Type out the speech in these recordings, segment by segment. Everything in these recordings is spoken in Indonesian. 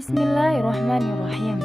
Bismillahirrahmanirrahim.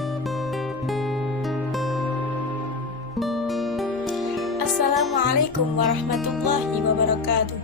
Assalamualaikum warahmatullahi wabarakatuh.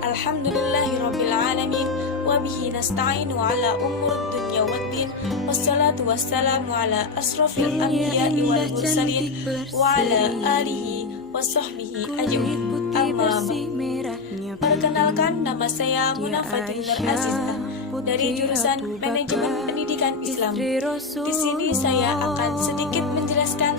Alhamdulillahirabbil alamin wa bihi nasta'inu ala umur dunya waddin wassalatu wassalamu ala asrofil anbiya'i wal mursalin wa ala alihi wa sahbihi ajma'in. Amma ba'd. Perkenalkan, nama saya Munafatul Nur Azizah dari jurusan Manajemen Pendidikan Islam. Di sini saya akan sedikit menjelaskan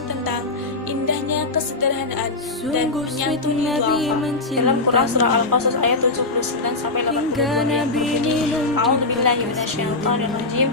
tentang indahnya kesederhanaan dan menyantuni duafa dalam Quran surah Al-Qasas ayat 79 sampai 82 yang berbunyi, A'udzubillahi minasyaitonir rajim.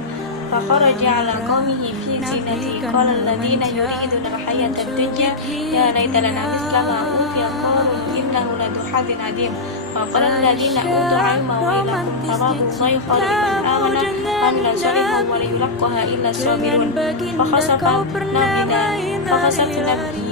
فخرج على قومه في زينته قال الذين يريدون الحياة الدنيا يا ليت لنا مثل ما أوتي قارون إنه لذو حظ عظيم وقال الذين أوتوا العلم ويلكم ثواب الله خير لمن آمن وعمل صالحا ولا يلقاها إلا الصابرون فخسفنا به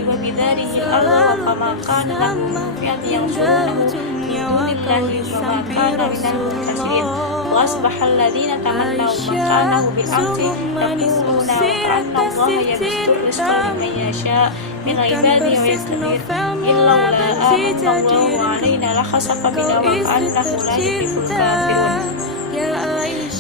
وبداره الأرض وما كان له فئة ينصرونه من دون الله وما كان من المنتصرين وأصبح الذين تمنوا مكانه بالأمس يقولون أن الله يبسط الرزق لمن يشاء من عباده ويقدر إلا لولا آمن الله علينا لخسف بنا وكأنه لا يفلح الكافرون.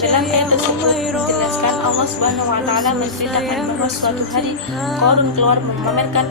Dalam ayat tersebut dijelaskan Allah Subhanahu wa taala menceritakan bahwa suatu hari Qarun keluar memamerkan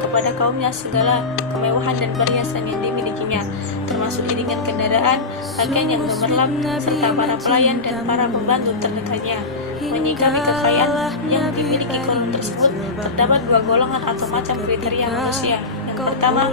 kepada kaumnya segala kemewahan dan perhiasan yang dimilikinya, termasuk iringan kendaraan, pakaian yang gemerlap, serta para pelayan dan para pembantu terdekatnya. Menyikapi kekayaan yang dimiliki Qarun tersebut, terdapat dua golongan atau macam kriteria manusia. Yang pertama,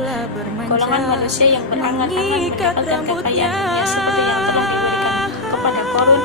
golongan manusia yang berangan-angan mendapatkan kekayaan dunia seperti yang telah diberikan kepada Qarun,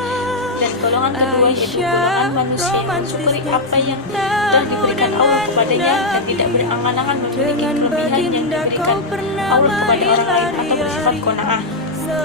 dan golongan kedua yaitu golongan manusia yang mensyukuri apa yang telah diberikan Allah kepadanya dan tidak berangan-angan memiliki kelebihan yang diberikan Allah kepada orang lain atau bersifat qanaah.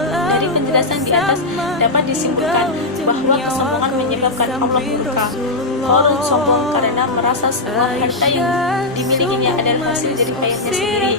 Dari penjelasan di atas dapat disimpulkan bahwa kesombongan menyebabkan Allah murka. Qarun sombong karena merasa semua harta yang dimilikinya adalah hasil dari ayahnya sendiri.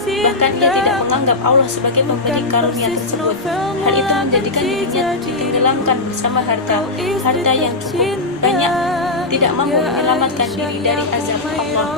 Bahkan ia tidak menganggap Allah sebagai pemberi karunia tersebut. Hal itu menjadikan dirinya ditenggelamkan bersama harta yang cukup banyak tidak mampu menyelamatkan diri dari azab Allah.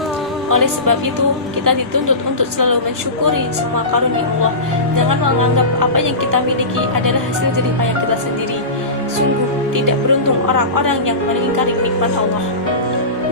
Oleh sebab itu, kita dituntut untuk selalu mensyukuri semua karunia Allah. Jangan menganggap apa yang kita miliki adalah hasil jerih payah kita sendiri. Sungguh tidak beruntung orang-orang yang mengingkari nikmat Allah.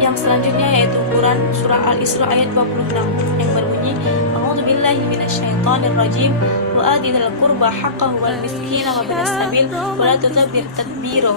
Yang selanjutnya yaitu Quran surah Al-Isra ayat 26 yang berbunyi, A'udzubillahi minasyaitonir rajim wa atidil qurba haqqahu wal miskina wa binas sabil wa la tudabbir tadbira.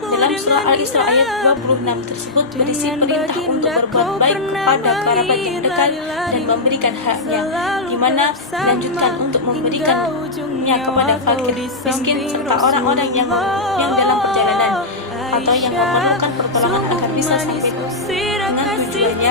Dalam surah Al-Isra ayat 26 tersebut berisi perintah untuk berbuat baik kepada kerabat yang dekat dan memberikan haknya, di mana dilanjutkan untuk memberikannya kepada fakir, miskin, serta orang-orang yang dalam perjalanan atau yang memerlukan pertolongan agar bisa sampai dengan tujuannya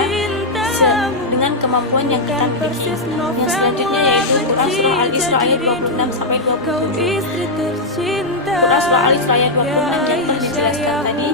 dengan kemampuan yang kita miliki. Yang selanjutnya yaitu Quran surah Al-Isra ayat 26 sampai 27. Quran surah Al-Isra ayat 26 yang telah dijelaskan tadi,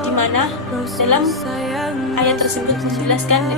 di mana dalam ayat tersebut menjelaskan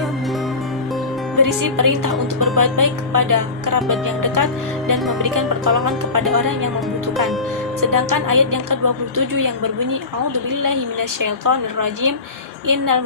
berisi perintah untuk berbuat baik kepada kerabat yang dekat dan memberikan pertolongan kepada orang yang membutuhkan. Sedangkan ayat yang ke-27 yang berbunyi, A'udzubillahi minasyaitonir rajim, innal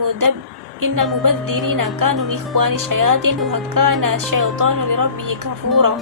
mubadzirina kanu ikhwani syayatin wa kana syaitanu lirabbih kafura.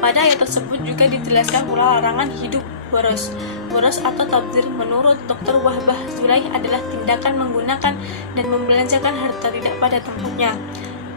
Pada ayat tersebut juga dijelaskan pula larangan hidup boros. Boros atau tabdzir menurut Dr. Wahbah Zulaih adalah tindakan menggunakan dan membelanjakan harta tidak pada tempatnya.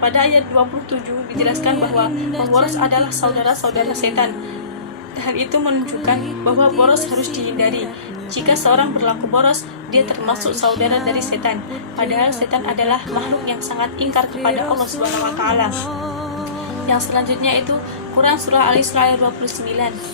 Pada ayat 27 dijelaskan bahwa pemboros adalah saudara-saudara setan. Hal itu menunjukkan bahwa boros harus dihindari. Jika seorang berlaku boros, dia termasuk saudara dari setan. Padahal setan adalah makhluk yang sangat ingkar kepada Allah Subhanahu wa taala. Yang selanjutnya itu Quran surah Al-Isra ayat 29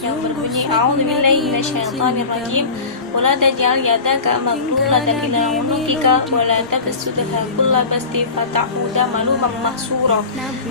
yang berbunyi, A'udzubillahi minasyaitonir rajim wa la taj'al yadaka maghlulatan ila unukika wa la tabsutha kulla basti fata'uda maluman mahsura.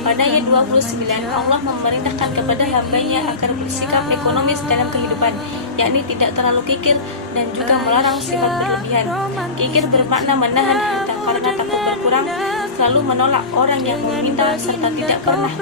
Pada ayat 29 Allah memerintahkan kepada hambanya agar bersikap ekonomis dalam kehidupan, yakni tidak terlalu kikir dan juga melarang sifat berlebihan. Kikir bermakna menahan harta karena takut berkurang, selalu menolak orang yang meminta, serta tidak pernah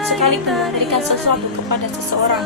sekalipun memberikan sesuatu kepada seseorang.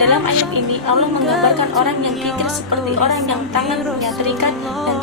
Dalam ayat ini Allah menggambarkan orang yang kikir seperti orang yang tangannya terikat dan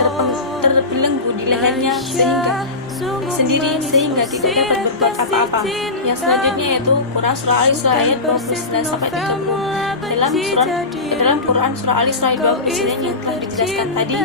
terbelenggu di lehernya sehingga tidak dapat berbuat apa-apa. Yang selanjutnya yaitu Quran surah Al-Isra ayat 29 sampai 30. Dalam Quran surah Al-Isra ayat 29 yang telah dijelaskan tadi,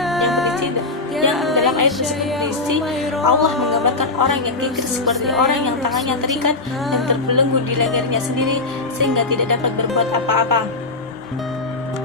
yang dalam ayat tersebut berisi Allah menggambarkan orang yang kikir seperti orang yang tangannya terikat dan terbelenggu di lehernya sendiri sehingga tidak dapat berbuat apa-apa.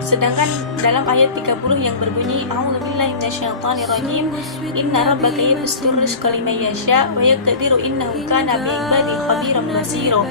Sedangkan dalam ayat 30 yang berbunyi A'udzubillahi minasyaitonirrajim, inna rabbaka yabsutur rizqa liman yasha wa yaqdiru innahu kana bi'ibadihi khabiran basira.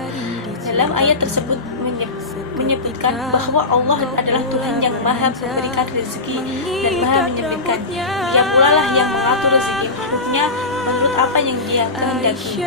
Dalam ayat tersebut menyebutkan bahwa Allah adalah Tuhan yang maha memberikan rezeki dan maha menyempitkan. Dia pula lah yang mengatur rezeki makhluknya menurut apa yang dia kehendaki.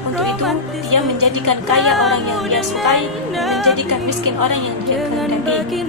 Untuk itu, dia menjadikan kaya orang yang dia sukai dan menjadikan miskin orang yang dia kehendaki.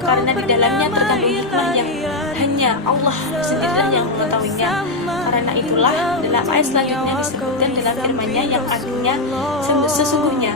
Karena di dalamnya terkandung hikmah yang hanya Allah sendirilah yang mengetahuinya. Karena itulah dalam ayat selanjutnya disebutkan dalam firman-Nya yang artinya sesungguhnya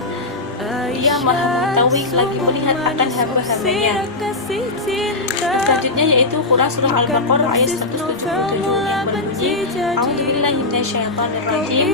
Dia maha mengetahui lagi melihat akan hamba-hambanya. Selanjutnya yaitu Quran surah Al-Baqarah ayat 177 yang berbunyi A'udzubillahi minasyaitonirrajim,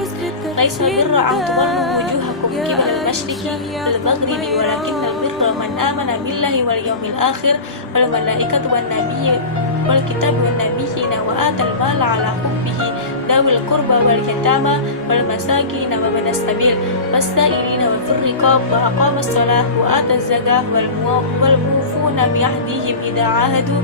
laisa birra an tuwallu wujuhakum qibalal masyriqi wal maghribi walakinnal birra man amana billahi wal yawmil akhir wal malaikati wan nabiyyi wal kitabi wan nabiyyina wa atal mala ala hubbihi dawil qurba wal yatama wal masakin wa manas sabil wastailina wa furriqab wa aqamas shalah wa ataz zakah wal mufuna bi ahdihim idza ahadu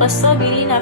was-sabirina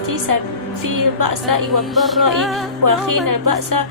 fi ba'sa'i wad dharra'i wa khina ba'sa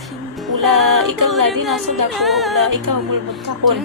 ulaika alladziina shadaqu wa ulaika humul muttaqun.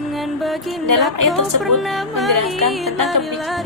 Dalam ayat tersebut menjelaskan tentang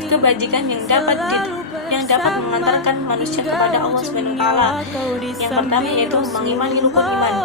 kebajikan yang dapat mengantarkan manusia kepada Allah Subhanahu wa taala. Yang pertama yaitu mengimani rukun iman.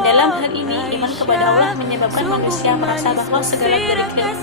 Dalam hal ini, iman kepada Allah menyebabkan manusia merasa bahwa segala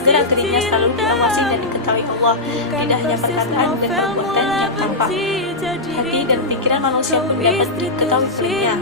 gerak-geriknya selalu diawasi dan diketahui Allah, tidak hanya perkataan dan perbuatan yang tampak. Hati dan pikiran manusia pun dapat diketahui penuhnya.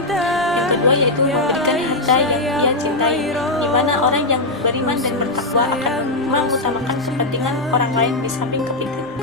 Yang kedua yaitu memberikan harta yang ia cintai, di mana orang yang beriman dan bertakwa akan mengutamakan kepentingan orang lain di samping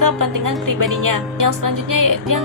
kepentingan pribadinya. Yang selanjutnya yang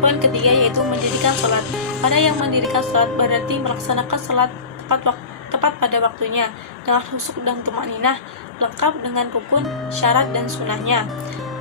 poin ketiga yaitu mendirikan sholat. Pada yang mendirikan sholat berarti melaksanakan sholat tepat pada waktunya dengan khusyuk dan tumakninah, lengkap dengan rukun, syarat dan sunahnya.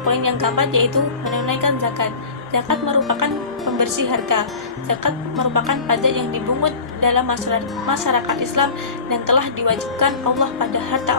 Poin yang keempat yaitu menunaikan zakat. Zakat merupakan pembersih harta. Zakat merupakan pajak yang dibungut dalam masyarakat Islam dan telah diwajibkan Allah pada harta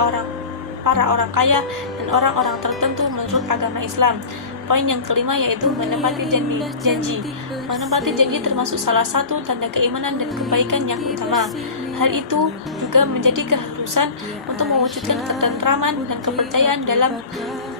para orang kaya dan orang-orang tertentu menurut agama Islam. Poin yang kelima yaitu menepati janji. Menepati janji termasuk salah satu tanda keimanan dan kebaikan yang utama. Hal itu juga menjadi keharusan untuk mewujudkan ketentraman dan kepercayaan dalam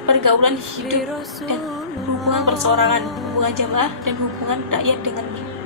pergaulan hidup dan hubungan perseorangan, hubungan jamaah dan hubungan rakyat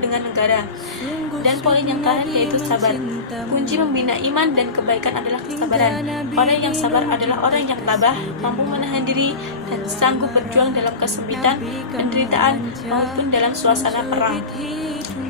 dengan negara. Dan poin yang terakhir yaitu sabar. Kunci membina iman dan kebaikan adalah kesabaran. Orang yang sabar adalah orang yang tabah, mampu menahan diri dan sanggup berjuang dalam kesempitan, penderitaan maupun dalam suasana perang.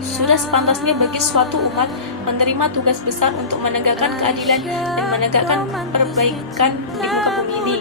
Sudah sepantasnya bagi suatu umat menerima tugas besar untuk menegakkan keadilan dan menegakkan perbaikan di muka bumi ini.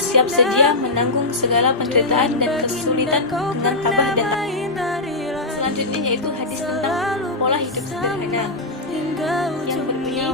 Siap sedia menanggung segala penderitaan dan kesulitan dengan tabah dan selanjutnya yaitu hadis tentang pola hidup sederhana yang berbunyi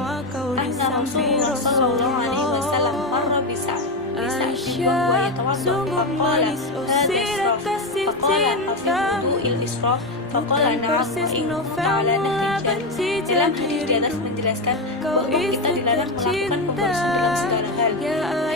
anna Rasulullah sallallahu alaihi wasallam marra bisa wa yatawaddu faqala hadha israf faqala afidu il israf faqala na'am wa inna ta'ala nahjar. Dalam hadis di atas menjelaskan bahwa kita dilarang melakukan pemborosan dalam segala hal.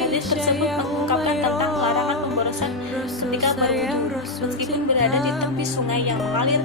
Hadis tersebut mengungkapkan tentang larangan pemborosan ketika berwudu meskipun berada di tepi sungai yang mengalir.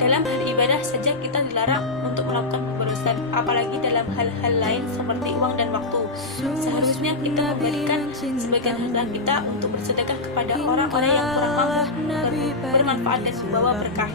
Dalam hal ibadah saja kita dilarang untuk melakukan pemborosan, apalagi dalam hal-hal lain seperti uang dan waktu. Seharusnya kita memberikan sebagian harta kita untuk bersedekah kepada orang-orang yang kurang mampu, bermanfaat dan membawa berkah.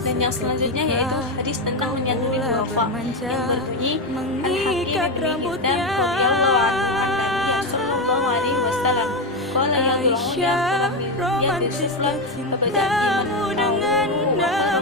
Dan yang selanjutnya yaitu hadis tentang menyantuni khulafa yang berbunyi Al-Hakim bin Hizam radhiyallahu anhu an-Nabi sallallahu alaihi wasallam qala ya Rasulullah ya Rasulullah fabada'i man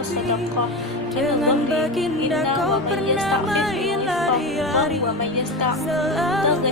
sadaqah inna wa man yasta'fif wa man yasta'fif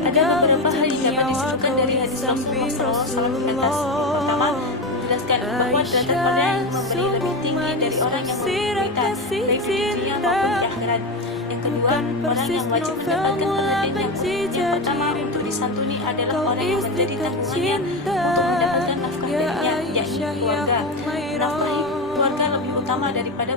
Ada beberapa hal yang dapat disimpulkan dari hadis Rasulullah SAW di atas. Yang pertama, menjelaskan bahwa derajat orang yang memberi lebih tinggi dari orang yang meminta, baik di dunia maupun di akhirat. Yang kedua, orang yang wajib mendapatkan perhatian yang penuh. Yang pertama untuk disantuni adalah orang yang menjadi tanggungannya untuk mendapatkan nafkah darinya, yakni keluarga. Menafkahi keluarga lebih utama daripada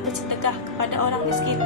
bersedekah kepada orang miskin,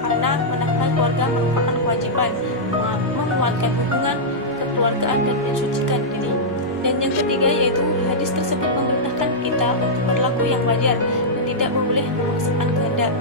karena menafkahi keluarga merupakan kewajiban, menguatkan hubungan kekeluargaan dan mensucikan diri. Dan yang ketiga yaitu hadis tersebut memerintahkan kita untuk berlaku yang wajar dan tidak boleh memaksakan kehendak.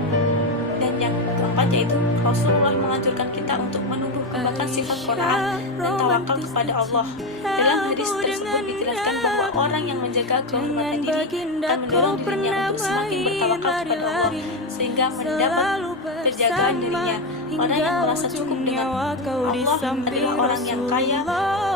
Dan yang keempat yaitu Rasulullah menganjurkan kita untuk menumbuh kembangkan sifat qanaah dan tawakal kepada Allah. Dalam hadis tersebut dijelaskan bahwa orang yang menjaga kehormatan diri akan mendorong dirinya untuk semakin bertawakal kepada Allah sehingga mendapat penjagaan dirinya. Orang yang merasa cukup dengan Allah adalah orang yang kaya.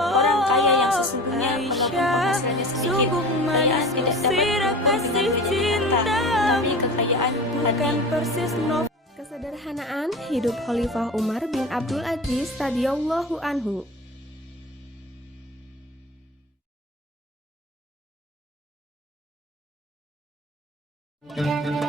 Orang kaya yang sesungguhnya walaupun penghasilannya sedikit, kekayaan tidak dapat diukur dengan banyaknya harta, tapi kekayaan hati. Kesederhanaan hidup Khalifah Umar bin Abdul Aziz radhiyallahu anhu.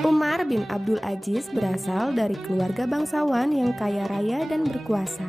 Umar bin Abdul Aziz berasal dari keluarga bangsawan yang kaya raya dan berkuasa.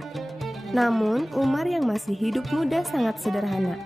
Namun, Umar yang masih hidup muda sangat sederhana.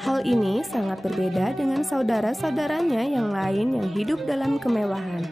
Hal ini sangat berbeda dengan saudara-saudaranya yang lain yang hidup dalam kemewahan.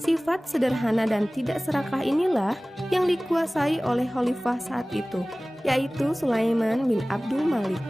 Sifat sederhana dan tidak serakah inilah yang dikuasai oleh khalifah saat itu, yaitu Sulaiman bin Abdul Malik.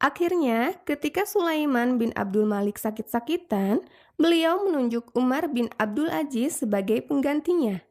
Akhirnya, ketika Sulaiman bin Abdul Malik sakit-sakitan, beliau menunjuk Umar bin Abdul Aziz sebagai penggantinya.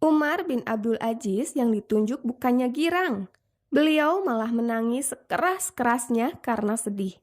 Umar bin Abdul Aziz yang ditunjuk bukannya girang, beliau malah menangis sekeras-kerasnya karena sedih.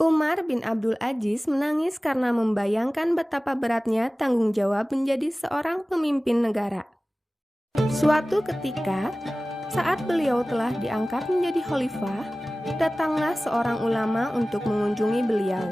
Umar bin Abdul Aziz menangis karena membayangkan betapa beratnya tanggung jawab menjadi seorang pemimpin negara. Suatu ketika, saat beliau telah diangkat menjadi khalifah, datanglah seorang ulama untuk mengunjungi beliau.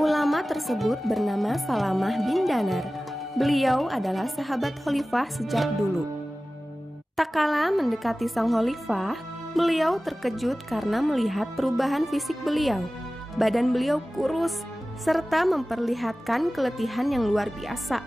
Ulama tersebut bernama Salamah bin Danar. Beliau adalah sahabat khalifah sejak dulu. Tak kala mendekati sang khalifah, beliau terkejut karena melihat perubahan fisik beliau. Badan beliau kurus, serta memperlihatkan keletihan yang luar biasa.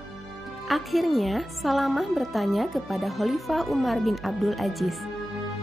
Akhirnya, Salamah bertanya kepada Khalifah Umar bin Abdul Aziz,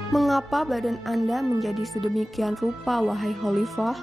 "Mengapa badan Anda menjadi sedemikian rupa, wahai Khalifah?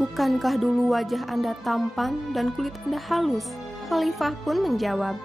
Bukankah dulu wajah Anda tampan dan kulit Anda halus?" Khalifah pun menjawab,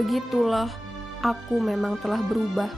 "Begitulah, aku memang telah berubah."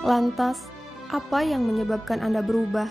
"Lantas, apa yang menyebabkan Anda berubah?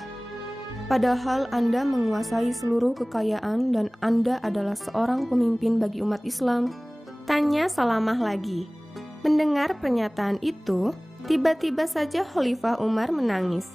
Padahal Anda menguasai seluruh kekayaan dan Anda adalah seorang pemimpin bagi umat Islam," tanya Salamah lagi. Mendengar pernyataan itu, tiba-tiba saja Khalifah Umar menangis.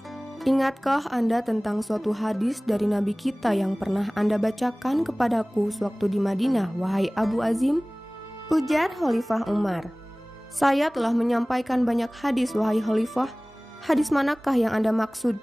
"Ingatkah Anda tentang suatu hadis dari Nabi kita yang pernah Anda bacakan kepadaku sewaktu di Madinah, wahai Abu Azim?" Ujar Khalifah Umar, "Saya telah menyampaikan banyak hadis, wahai Khalifah. Hadis manakah yang Anda maksud?"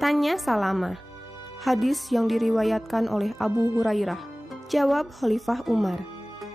tanya Salamah. "Hadis yang diriwayatkan oleh Abu Hurairah," jawab Khalifah Umar.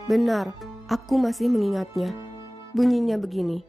"Benar, aku masih mengingatnya. Bunyinya begini.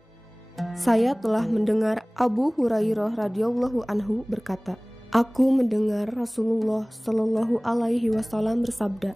Saya telah mendengar Abu Hurairah radhiyallahu anhu berkata, aku mendengar Rasulullah Shallallahu alaihi wasallam bersabda,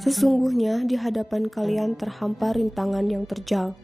sesungguhnya di hadapan kalian terhampar rintangan yang terjal,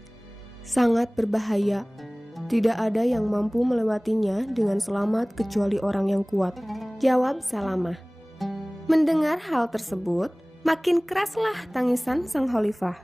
sangat berbahaya. Tidak ada yang mampu melewatinya dengan selamat kecuali orang yang kuat," jawab Salamah. Mendengar hal tersebut, makin keraslah tangisan sang khalifah.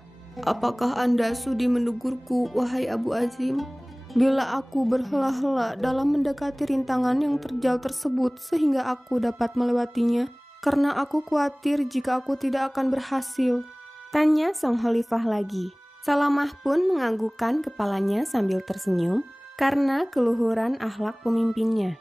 "Apakah Anda sudi menegurku, wahai Abu Azim? Bila aku berhela-hela dalam mendekati rintangan yang terjal tersebut sehingga aku dapat melewatinya, karena aku khawatir jika aku tidak akan berhasil," tanya sang khalifah lagi. Salamah pun menganggukkan kepalanya sambil tersenyum karena keluhuran akhlak pemimpinnya.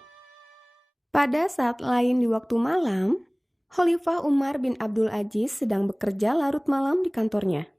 Pada saat lain di waktu malam, Khalifah Umar bin Abdul Aziz sedang bekerja larut malam di kantornya.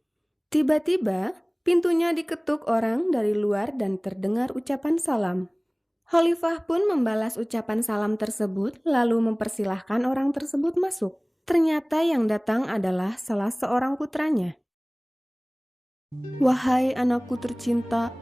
Tiba-tiba, pintunya diketuk orang dari luar dan terdengar ucapan salam. Khalifah pun membalas ucapan salam tersebut lalu mempersilahkan orang tersebut masuk. Ternyata yang datang adalah salah seorang putranya. "Wahai anakku tercinta,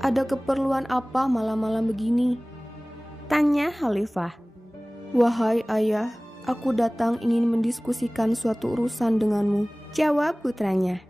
Ada keperluan apa malam-malam begini? Tanya Khalifah. Wahai ayah, aku datang ingin mendiskusikan suatu urusan denganmu. Jawab putranya.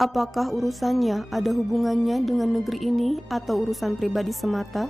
Apakah urusannya ada hubungannya dengan negeri ini atau urusan pribadi semata?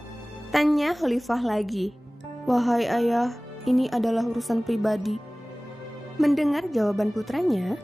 Tanya Khalifah lagi. Wahai ayah, ini adalah urusan pribadi. Mendengar jawaban putranya,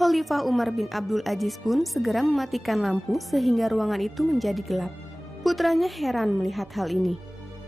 Khalifah Umar bin Abdul Aziz pun segera mematikan lampu sehingga ruangan itu menjadi gelap. Putranya heran melihat hal ini,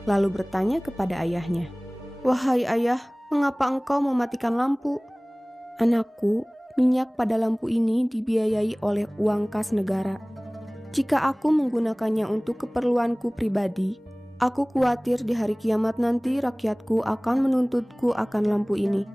lalu bertanya kepada ayahnya. Wahai ayah, mengapa engkau mematikan lampu? Anakku, minyak pada lampu ini dibiayai oleh uang kas negara. Jika aku menggunakannya untuk keperluanku pribadi, aku khawatir di hari kiamat nanti rakyatku akan menuntutku akan lampu ini.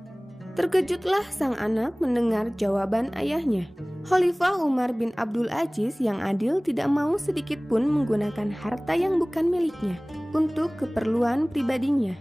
Terkejutlah sang anak mendengar jawaban ayahnya. Khalifah Umar bin Abdul Aziz yang adil tidak mau sedikit pun menggunakan harta yang bukan miliknya untuk keperluan pribadinya,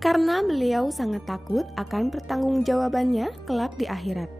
karena beliau sangat takut akan pertanggungjawabannya kelak di akhirat.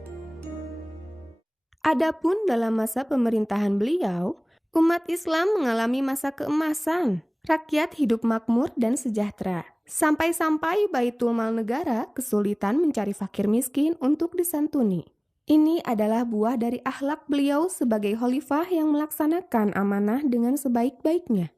Adapun dalam masa pemerintahan beliau, umat Islam mengalami masa keemasan. Rakyat hidup makmur dan sejahtera. Sampai-sampai Baitul Mal negara kesulitan mencari fakir miskin untuk disantuni. Ini adalah buah dari akhlak beliau sebagai khalifah yang melaksanakan amanah dengan sebaik-baiknya.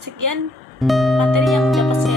Sekian materi yang dapat saya